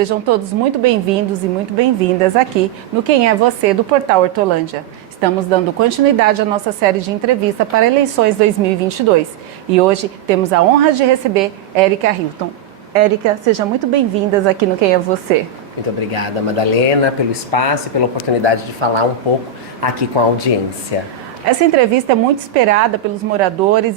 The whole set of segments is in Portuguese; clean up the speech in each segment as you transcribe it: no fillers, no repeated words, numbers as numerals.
Sejam todos muito bem-vindos e muito bem-vindas aqui no Quem é Você do Portal Hortolândia. Estamos dando continuidade à nossa série de entrevista para eleições 2022 e hoje temos a honra de receber Érica Hilton. Érica, seja muito bem-vindas aqui no Quem é Você. Muito obrigada, Madalena, pelo espaço e pela oportunidade de falar um pouco aqui com a audiência. Essa entrevista é muito esperada pelos moradores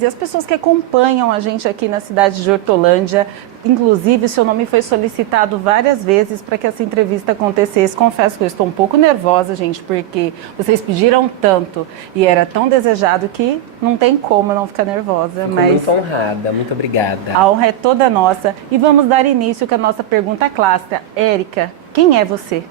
e as pessoas que acompanham a gente aqui na cidade de Hortolândia. Inclusive, seu nome foi solicitado várias vezes para que essa entrevista acontecesse. Confesso que eu estou um pouco nervosa, gente, porque vocês pediram tanto e era tão desejado que não tem como não ficar nervosa. Fico mas muito honrada, muito obrigada. A honra é toda nossa. E vamos dar início com a nossa pergunta clássica. Érica, quem é você?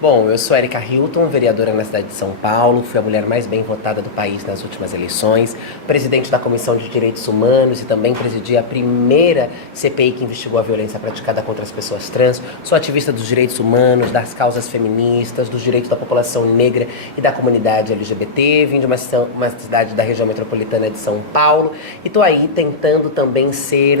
Bom, eu sou Érica Hilton, vereadora na cidade de São Paulo, fui a mulher mais bem votada do país nas últimas eleições, presidente da Comissão de Direitos Humanos e também presidi a primeira CPI que investigou a violência praticada contra as pessoas trans. Sou ativista dos direitos humanos, das causas feministas, dos direitos da população negra e da comunidade LGBT. Vim de uma cidade da região metropolitana de São Paulo e estou aí tentando também ser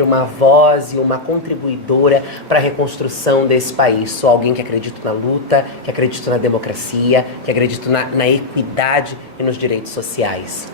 uma voz e uma contribuidora para a reconstrução desse país. Sou alguém que acredita na luta, que acredito na democracia, que acredito na equidade e nos direitos sociais.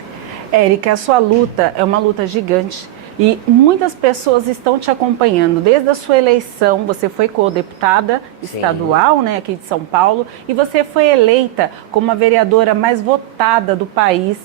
Érica, a sua luta é uma luta gigante e muitas pessoas estão te acompanhando. Desde a sua eleição, você foi co-deputada estadual, né, aqui de São Paulo, e você foi eleita como a vereadora mais votada do país.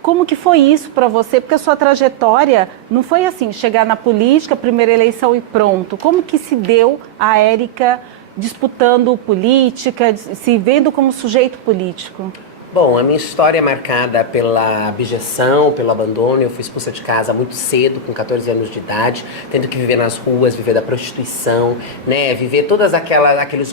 Como que foi isso para você? Porque a sua trajetória não foi assim, chegar na política, primeira eleição e pronto. Como que se deu a Érica disputando política, se vendo como sujeito político? Bom, a minha história é marcada pela abjeção, pelo abandono. Eu fui expulsa de casa muito cedo, com 14 anos de idade, tendo que viver nas ruas, viver da prostituição, né? Viver todos aqueles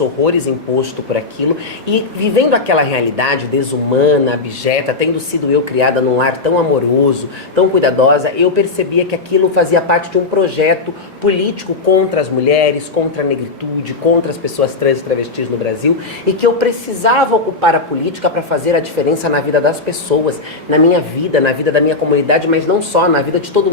horrores impostos por aquilo e vivendo aquela realidade desumana, abjeta, tendo sido eu criada num lar tão amoroso, tão cuidadosa, eu percebia que aquilo fazia parte de um projeto político contra as mulheres, contra a negritude, contra as pessoas trans e travestis no Brasil e que eu precisava ocupar a política para fazer a diferença na vida das pessoas, na minha vida, na vida da minha comunidade, mas não só, na vida de todo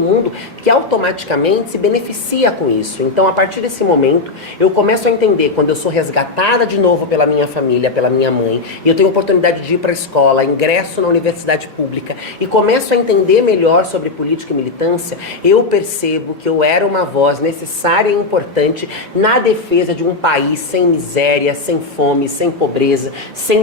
mundo, que automaticamente se beneficia com isso. Então, a partir desse momento, eu começo a entender, quando eu sou resgatada de novo pela minha família, pela minha mãe, e eu tenho a oportunidade de ir para a escola, ingresso na universidade pública, e começo a entender melhor sobre política e militância, eu percebo que eu era uma voz necessária e importante na defesa de um país sem miséria, sem fome, sem pobreza, sem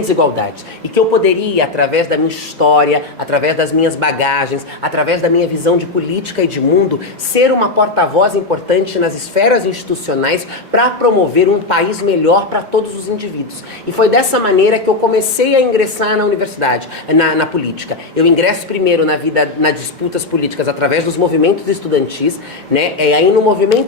desigualdades. E que eu poderia, através da minha história, através das minhas bagagens, através da minha visão de política e de mundo, ser uma porta-voz importante nas esferas institucionais para promover um país melhor para todos os indivíduos. E foi dessa maneira que eu comecei a ingressar na universidade, na política. Eu ingresso primeiro na vida, nas disputas políticas, através dos movimentos estudantis, né? E aí no movimento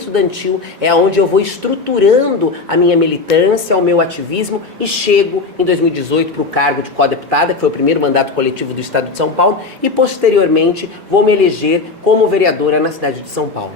estudantil é onde eu vou estruturando a minha militância, o meu ativismo e chego em 2018 para o cargo de co-deputada, que foi o primeiro mandato coletivo do estado de São Paulo, e posteriormente vou me eleger como vereadora na cidade de São Paulo.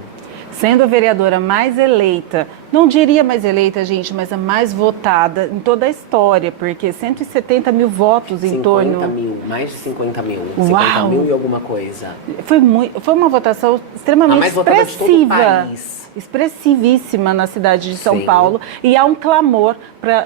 Sendo a vereadora mais eleita, não diria mais eleita, gente, mas a mais votada em toda a história, porque 170 mil votos em torno... 50 mil, mais de 50 mil. Uau. 50 mil e alguma coisa. Foi uma votação extremamente a mais votada de todo o país. Expressivíssima na cidade de São Sim. Paulo, e há um clamor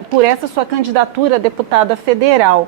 por essa sua candidatura a deputada federal.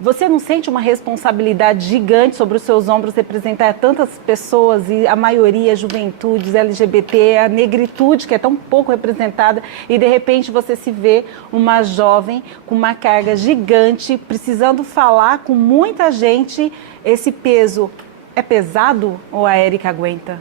Você não sente uma responsabilidade gigante sobre os seus ombros representar tantas pessoas, e a maioria juventudes, LGBT, a negritude que é tão pouco representada, e de repente você se vê uma jovem com uma carga gigante, precisando falar com muita gente? Esse peso é pesado ou a Érica aguenta?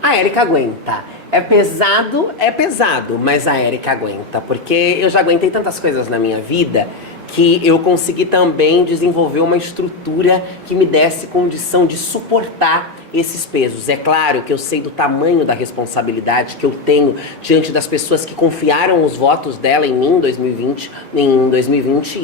A Érica aguenta. É pesado, mas a Érica aguenta, porque eu já aguentei tantas coisas na minha vida que eu consegui também desenvolver uma estrutura que me desse condição de suportar esses pesos. É claro que eu sei do tamanho da responsabilidade que eu tenho diante das pessoas que confiaram os votos dela em mim em 2020,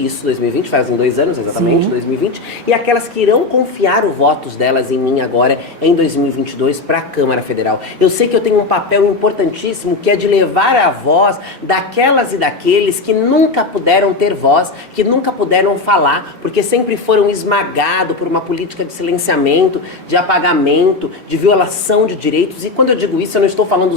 isso, 2020, fazem 2 anos exatamente, Sim. 2020, e aquelas que irão confiar os votos delas em mim agora em 2022 para a Câmara Federal. Eu sei que eu tenho um papel importantíssimo, que é de levar a voz daquelas e daqueles que nunca puderam ter voz, que nunca puderam falar, porque sempre foram esmagados por uma política de silenciamento, de apagamento, momento de violação de direitos, e quando eu digo isso, eu não estou falando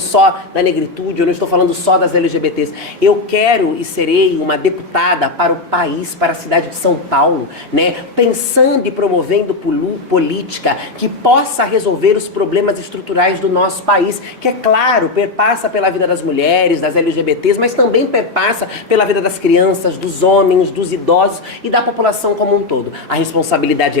só da negritude, eu não estou falando só das LGBTs. Eu quero e serei uma deputada para o país, para a cidade de São Paulo, né? Pensando e promovendo política que possa resolver os problemas estruturais do nosso país, que é claro, perpassa pela vida das mulheres, das LGBTs, mas também perpassa pela vida das crianças, dos homens, dos idosos e da população como um todo. A responsabilidade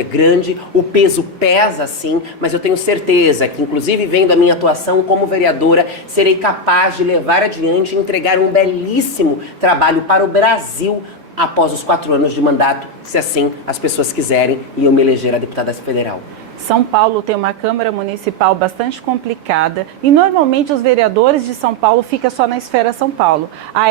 é grande, o peso pesa sim, mas eu tenho certeza que, inclusive vendo a minha atuação como vereadora, serei capaz de levar adiante e entregar um belíssimo trabalho para o Brasil após os 4 anos de mandato, se assim as pessoas quiserem e eu me eleger a deputada federal. São Paulo tem uma Câmara Municipal bastante complicada e normalmente os vereadores de São Paulo ficam só na esfera São Paulo. A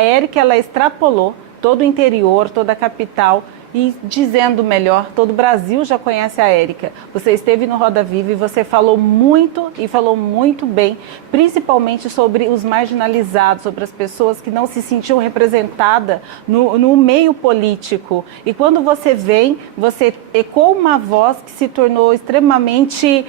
Érica, ela extrapolou todo o interior, toda a capital e, dizendo melhor, todo o Brasil já conhece a Érica. Você esteve no Roda Viva e você falou muito e falou muito bem, principalmente sobre os marginalizados, sobre as pessoas que não se sentiam representadas no meio político. E quando você vem, você ecoa uma voz que se tornou extremamente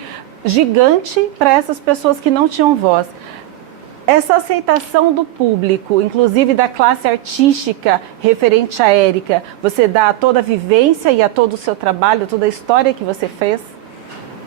gigante para essas pessoas que não tinham voz. Essa aceitação do público, inclusive da classe artística referente à Érica, você dá a toda a vivência e a todo o seu trabalho, toda a história que você fez?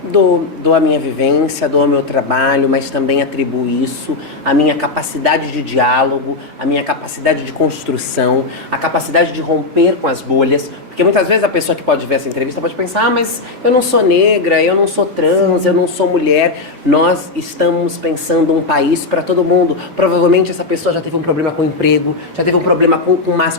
Dou a minha vivência, dou o meu trabalho, mas também atribuo isso à minha capacidade de diálogo, à minha capacidade de construção, à capacidade de romper com as bolhas. Porque muitas vezes a pessoa que pode ver essa entrevista pode pensar, mas eu não sou negra, eu não sou trans, eu não sou mulher. Nós estamos pensando um país para todo mundo. Provavelmente essa pessoa já teve um problema com o emprego, já teve um problema com más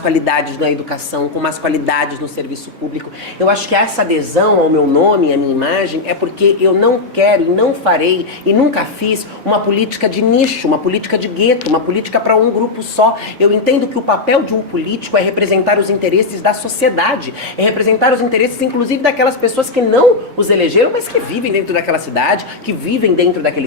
qualidades na educação, com más qualidades no serviço público. Eu acho que essa adesão ao meu nome, à minha imagem, é porque eu não quero e não farei e nunca fiz uma política de nicho, uma política de gueto, uma política para um grupo só. Eu entendo que o papel de um político é representar os interesses da sociedade, é representar os interesses, inclusive, daquelas pessoas que não os elegeram, mas que vivem dentro daquela cidade, que vivem dentro daquele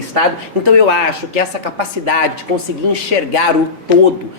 estado. Então eu acho que essa capacidade de conseguir enxergar o todo,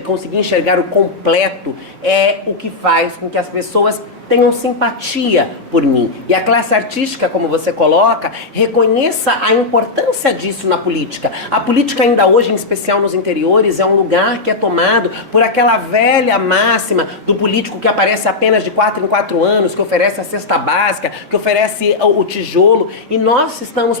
conseguir enxergar o completo, é o que faz com que as pessoas tenham simpatia por mim. E a classe artística, como você coloca, reconheça a importância disso na política. A política ainda hoje, em especial nos interiores, é um lugar que é tomado por aquela velha máxima do político que aparece apenas de 4 em 4 anos, que oferece a cesta básica, que oferece o tijolo. E nós estamos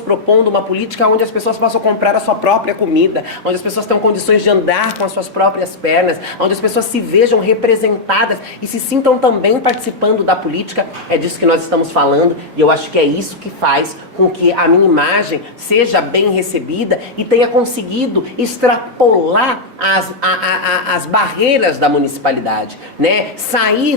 propondo uma política onde as pessoas possam comprar a sua própria comida, onde as pessoas tenham condições de andar com as suas próprias pernas, onde as pessoas se vejam representadas e se sintam também participando da política. É disso que nós estamos falando e eu acho que é isso que faz com que a minha imagem seja bem recebida e tenha conseguido extrapolar as barreiras da municipalidade, né? Sair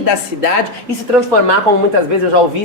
da cidade e se transformar, como muitas vezes eu já ouvi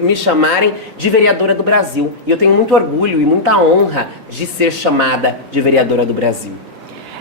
me chamarem de vereadora do Brasil. E eu tenho muito orgulho e muita honra de ser chamada de vereadora do Brasil.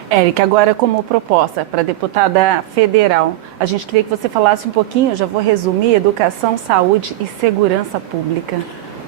Érica, agora como proposta para deputada federal, a gente queria que você falasse um pouquinho, já vou resumir, educação, saúde e segurança pública.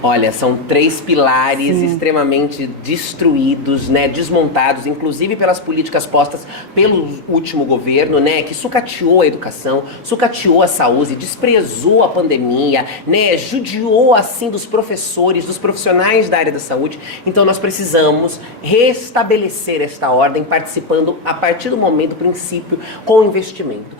Olha, são 3 pilares extremamente destruídos, né, desmontados, inclusive pelas políticas postas pelo último governo, né, que sucateou a educação, sucateou a saúde, desprezou a pandemia, né, judiou assim dos professores, dos profissionais da área da saúde. Então nós precisamos restabelecer esta ordem, participando a partir do momento do princípio com investimento.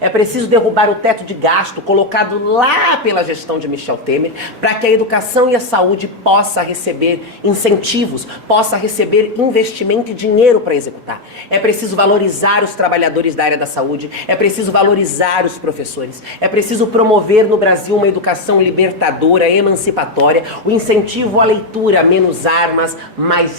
É preciso derrubar o teto de gasto colocado lá pela gestão de Michel Temer, para que a educação e a saúde possa receber incentivos, possa receber investimento e dinheiro para executar. É preciso valorizar os trabalhadores da área da saúde, é preciso valorizar os professores, é preciso promover no Brasil uma educação libertadora, emancipatória, o incentivo à leitura, menos armas, mais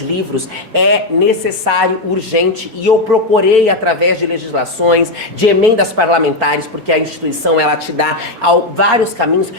livros. É necessário, urgente, e eu procurei através de legislações, de emendas parlamentares, porque a instituição ela te dá vários caminhos,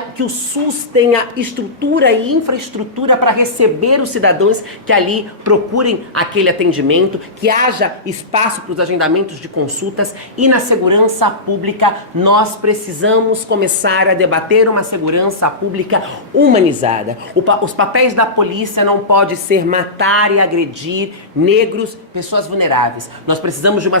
que o SUS tenha estrutura e infraestrutura para receber os cidadãos que ali procurem aquele atendimento, que haja espaço para os agendamentos de consultas. E na segurança pública nós precisamos começar a debater uma segurança pública humanizada. Os papéis da polícia não podem ser matar e agredir negros pessoas vulneráveis. Nós precisamos de uma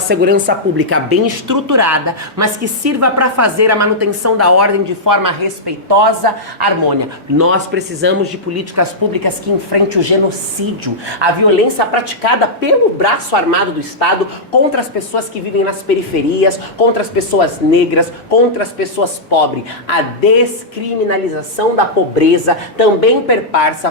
segurança pública bem estruturada, mas que sirva para fazer a manutenção da ordem de forma respeitosa, harmônia. Nós precisamos de políticas públicas que enfrentem o genocídio, a violência praticada pelo braço armado do Estado contra as pessoas que vivem nas periferias, contra as pessoas negras, contra as pessoas pobres. A descriminalização da pobreza também perpassa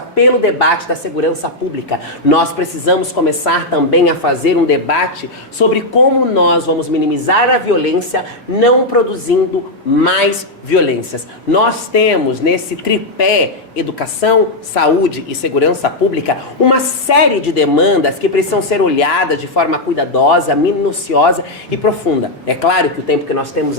pelo debate da segurança pública. Nós precisamos começar também a fazer um debate sobre como nós vamos minimizar a violência, não produzindo mais violências. Nós temos nesse tripé educação, saúde e segurança pública uma série de demandas que precisam ser olhadas de forma cuidadosa, minuciosa e profunda. É claro que o tempo que nós temos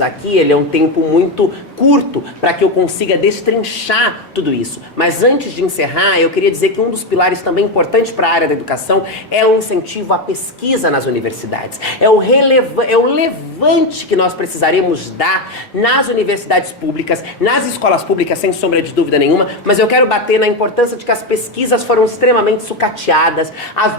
aqui, ele é um tempo muito curto para que eu consiga destrinchar tudo isso. Mas antes de encerrar, eu queria dizer que um dos pilares também importantes para a área da educação é o incentivo à pesquisa nas universidades. É o levante que nós precisaremos dar nas universidades públicas, nas escolas públicas, sem sombra de dúvida nenhuma, mas eu quero bater na importância de que as pesquisas foram extremamente sucateadas, as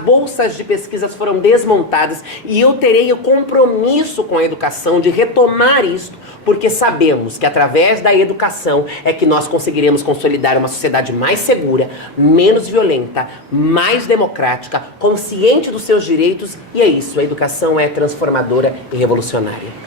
bolsas de pesquisas foram desmontadas, e eu terei o compromisso com a educação de retomar isto, porque sabemos que através da educação é que nós conseguiremos consolidar uma sociedade mais segura, menos violenta, mais democrática, consciente dos seus direitos, e é isso, a educação é transformadora e revolucionária.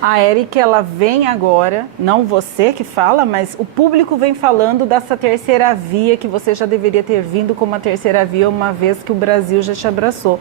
A Érica, ela vem agora, não você que fala, mas o público vem falando dessa terceira via, que você já deveria ter vindo como uma terceira via, uma vez que o Brasil já te abraçou.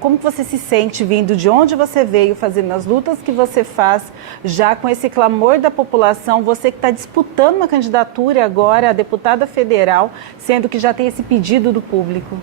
Como que você se sente vindo, de onde você veio, fazendo as lutas que você faz, já com esse clamor da população, você que está disputando uma candidatura agora a deputada federal, sendo que já tem esse pedido do público?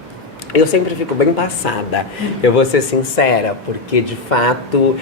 Eu sempre fico bem passada, eu vou ser sincera, porque de fato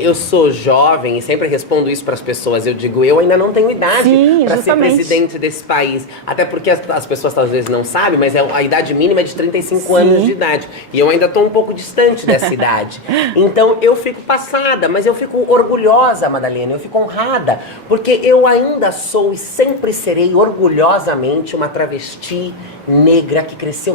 eu sou jovem e sempre respondo isso para as pessoas. Eu digo, eu ainda não tenho idade para ser presidente desse país. Até porque as pessoas às vezes não sabem, mas a idade mínima é de 35 anos de idade. E eu ainda estou um pouco distante dessa idade. Então eu fico passada, mas eu fico orgulhosa, Madalena, eu fico honrada, porque eu ainda sou e sempre serei orgulhosamente uma travesti negra que cresceu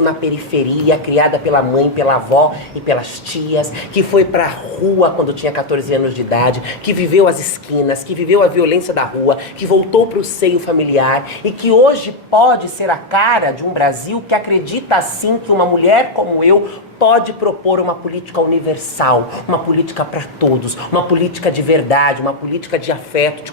na periferia, criada pela mãe, pela avó e pelas tias, que foi pra rua quando tinha 14 anos de idade, que viveu as esquinas, que viveu a violência da rua, que voltou pro seio familiar e que hoje pode ser a cara de um Brasil que acredita assim que uma mulher como eu pode propor uma política universal, uma política para todos, uma política de verdade, uma política de afeto, de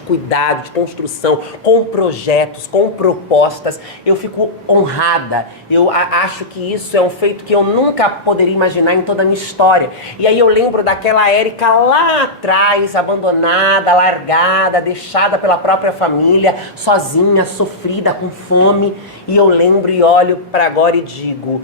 cuidado, de construção, com projetos, com propostas. Eu fico honrada, eu acho que isso é um feito que eu nunca poderia imaginar em toda a minha história. E aí eu lembro daquela Érica lá atrás, abandonada, largada, deixada pela própria família, sozinha, sofrida, com fome, e eu lembro e olho para agora e digo,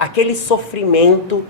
aquele sofrimento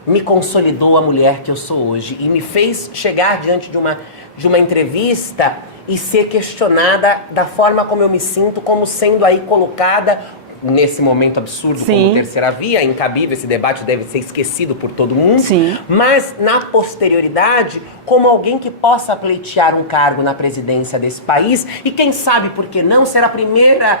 me consolidou a mulher que eu sou hoje e me fez chegar diante de uma entrevista e ser questionada da forma como eu me sinto, como sendo aí colocada nesse momento absurdo como terceira via, incabível, esse debate deve ser esquecido por todo mundo, mas na posterioridade, como alguém que possa pleitear um cargo na presidência desse país e quem sabe, por que não, ser a primeira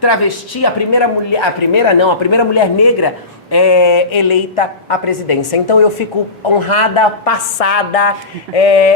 travesti, a primeira mulher negra eleita à presidência. Então eu fico honrada, passada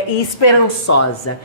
e esperançosa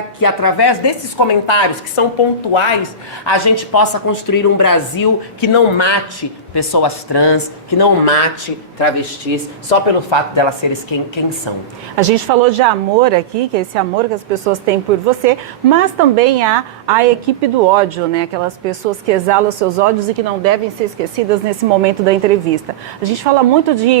que através desses comentários que são pontuais, a gente possa construir um Brasil que não mate pessoas trans, que não mate travestis só pelo fato delas serem quem são. A gente falou de amor aqui, que é esse amor que as pessoas têm por você, mas também há a equipe do ódio, né? Aquelas pessoas que exalam seus ódios e que não devem ser esquecidas nesse momento da entrevista. A gente fala muito de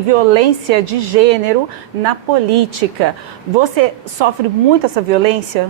violência de gênero na política. Você sofre muito essa violência?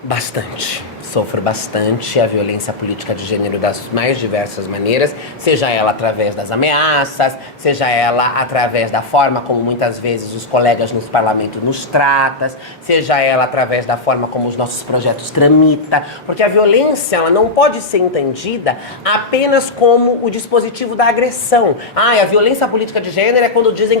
Bastante. Sofro bastante a violência política de gênero das mais diversas maneiras, seja ela através das ameaças, seja ela através da forma como muitas vezes os colegas nos parlamentos nos tratam, seja ela através da forma como os nossos projetos tramitam, porque a violência ela não pode ser entendida apenas como o dispositivo da agressão. A violência política de gênero é quando dizem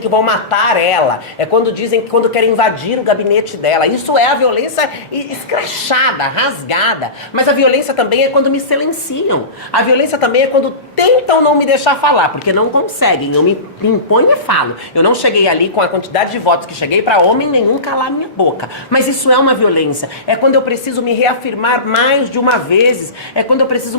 que vão matar ela, é quando dizem que quando querem invadir o gabinete dela. Isso é a violência escrachada, rasgada. nada. Mas a violência também é quando me silenciam. A violência também é quando tentam não me deixar falar, porque não conseguem. Eu me imponho e falo. Eu não cheguei ali com a quantidade de votos que cheguei para homem nenhum calar minha boca. Mas isso é uma violência. É quando eu preciso me reafirmar mais de uma vez. É quando eu preciso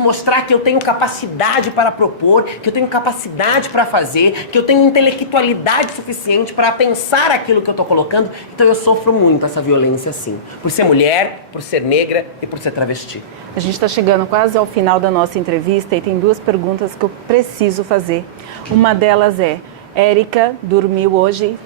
mostrar que eu tenho capacidade para propor, que eu tenho capacidade para fazer, que eu tenho intelectualidade suficiente para pensar aquilo que eu tô colocando. Então eu sofro muito essa violência, sim. Por ser mulher, por ser negra e por ser travesti. A gente está chegando quase ao final da nossa entrevista e tem duas perguntas que eu preciso fazer. Uma delas é, Érica dormiu hoje,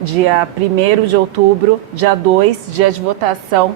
dia 1º de outubro, dia 2, dia de votação.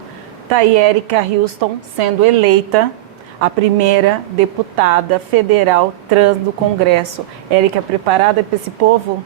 Tá aí Érica Hilton sendo eleita a primeira deputada federal trans do Congresso. Érica, preparada para esse povo?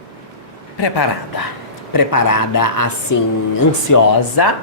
Preparada, assim, ansiosa,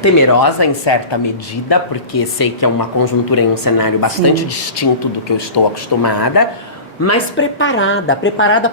temerosa em certa medida, porque sei que é uma conjuntura em um cenário bastante distinto do que eu estou acostumada, mas preparada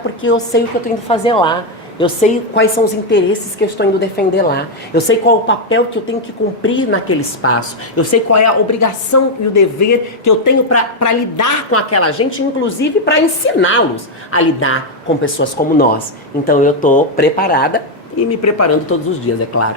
porque eu sei o que eu tô indo fazer lá. Eu sei quais são os interesses que eu estou indo defender lá. Eu sei qual é o papel que eu tenho que cumprir naquele espaço. Eu sei qual é a obrigação e o dever que eu tenho para lidar com aquela gente, inclusive para ensiná-los a lidar com pessoas como nós. Então eu estou preparada e me preparando todos os dias, é claro.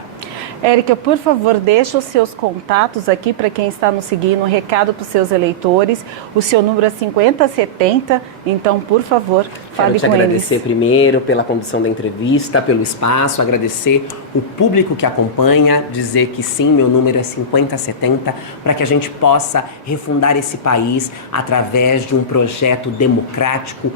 Érica, por favor, deixa os seus contatos aqui para quem está nos seguindo, um recado para os seus eleitores. O seu número é 5070, então, por favor, fale com eles. Quero te agradecer primeiro pela condução da entrevista, pelo espaço, agradecer o público que acompanha, dizer que sim, meu número é 5070, para que a gente possa refundar esse país através de um projeto democrático,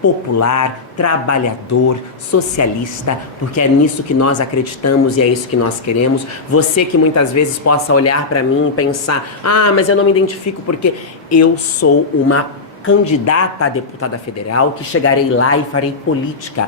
popular, trabalhador, socialista, porque é nisso que nós acreditamos e é isso que nós queremos. Você que muitas vezes possa olhar para mim e pensar, mas eu não me identifico porque eu sou uma candidata a deputada federal, que chegarei lá e farei política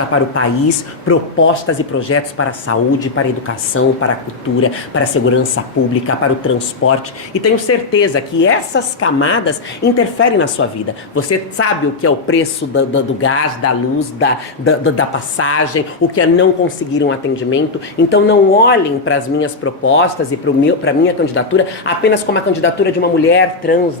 para o país, propostas e projetos para a saúde, para a educação, para a cultura, para a segurança pública, para o transporte, e tenho certeza que essas camadas interferem na sua vida. Você sabe o que é o preço do gás, da luz, da passagem, o que é não conseguir um atendimento. Então não olhem para as minhas propostas e para a minha candidatura apenas como a candidatura de uma mulher trans,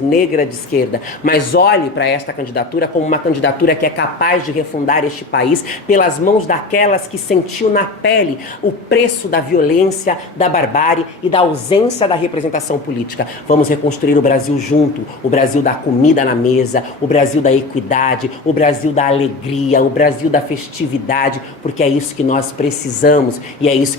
negra, de esquerda, mas olhe para esta candidatura como uma candidatura que é capaz de refundar este país pelas mãos daquelas que sentiu na pele o preço da violência, da barbárie e da ausência da representação política. Vamos reconstruir o Brasil junto, o Brasil da comida na mesa, o Brasil da equidade, o Brasil da alegria, o Brasil da festividade, porque é isso que nós precisamos e é isso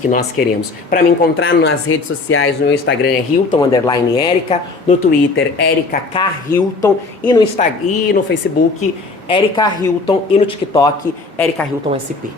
que nós queremos. Para me encontrar nas redes sociais, no meu Instagram é Hilton_Érica, no Twitter, Érica K. Hilton, e no Instagram e no Facebook, Érica Hilton, e no TikTok, Érica Hilton SP.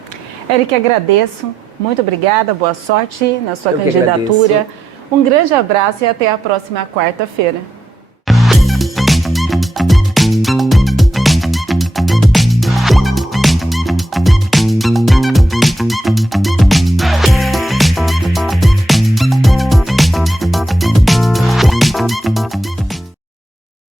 Érica, agradeço. Muito obrigada, boa sorte na sua Eu candidatura. Um grande abraço e até a próxima quarta-feira.